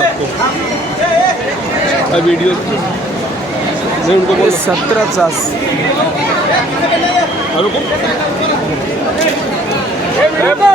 सबको वीडियो मैं उनको बोल 17 तास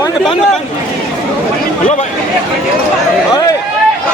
बंद बंद बंद हेलो भाई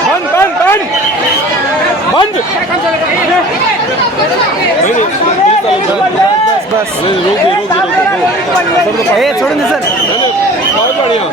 बंद बंद बंद बंद बस रोक दे हे सोडून दे सर बहुत बढ़िया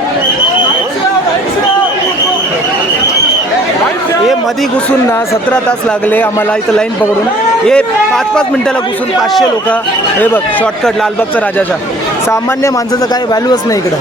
हे मधी घुसून ना 17 तास लागले आम्हाला इथं लाईन पकडून. हे 5-5 मिनिटाला घुसून 500 लोक. हे बघ शॉर्टकट लालबागचा राजाचा. सामान्य माणसाचं काही व्हॅल्यूच नाही इकडं.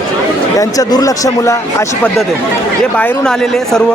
त्यांच्या दुर्लक्षामुळं अशी पद्धत आहे. हे बाहेरून आलेले सर्व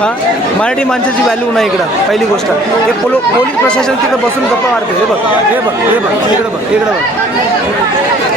हां मराठी माणसाची व्हॅल्यू नाही इकडं. पहिली गोष्ट हे पोलीस प्रशासन तिकडं बसून गप्पा मारते. हे बघ हे बघ हे बघ इकडं बघ इकडं बघ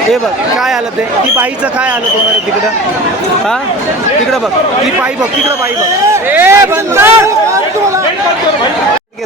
हे बघ काय आलं ते ती बाईचं काय आलं होणार आहे तिकडं हां तिकडं बघ ती बाई बघ तिकडं बाई बघ.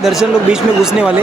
दर्शन लोग बीच में घुसने वाले.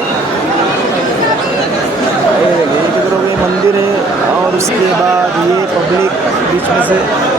ये मंदिर है और उसके बाद ये पब्लिक बीच में से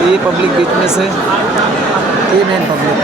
ये पब्लिक बीच में से ये मेन पब्लिक.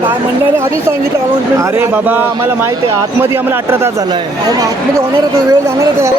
काय मंडळाने आधीच सांगितलं अनाउन्समेंट. अरे बाबा आम्हाला माहिती आहे आतमध्ये आम्हाला 18 तास झाला आहे. आतमध्ये होणारच वेळ जाणारच आहे.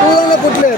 पूर्ण कुठले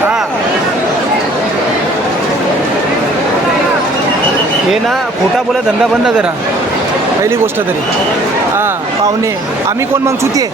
हां हे ना खोटा बोला धंदा बंद करा पहिली गोष्ट तरी. हां पाहुणे आम्ही कोण मग चुती आहे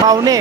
पाहुणे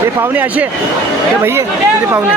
हे पाहुणे असे हे भैये तुझे पाहुणे.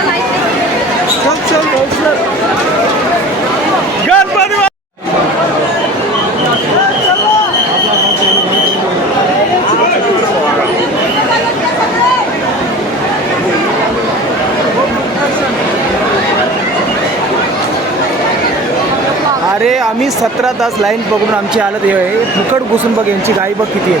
अरे आम्ही 17 तास लाईन पकडून आमची हालत हे आहे. फुकट घुसून बघ यांची घाई बघ किती आहे.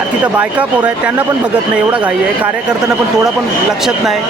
अरे तिथं बायका पोर आहेत त्यांना पण बघत नाही एवढा घाई आहे. कार्यकर्त्यांना पण थोडा पण लक्षात नाही.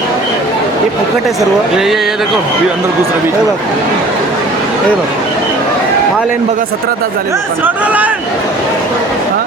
हे फुकट आहे सर्व. ये देखो अंदर दूसरा बीच हे बघ हे बघ हा लाईन बघा 17 तास झाले लोकांना. हां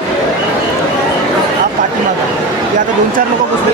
हा पाठीमागा हे आता 2-4 लोक घुसले.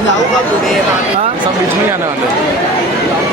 हां सब बीच में ही आने वाले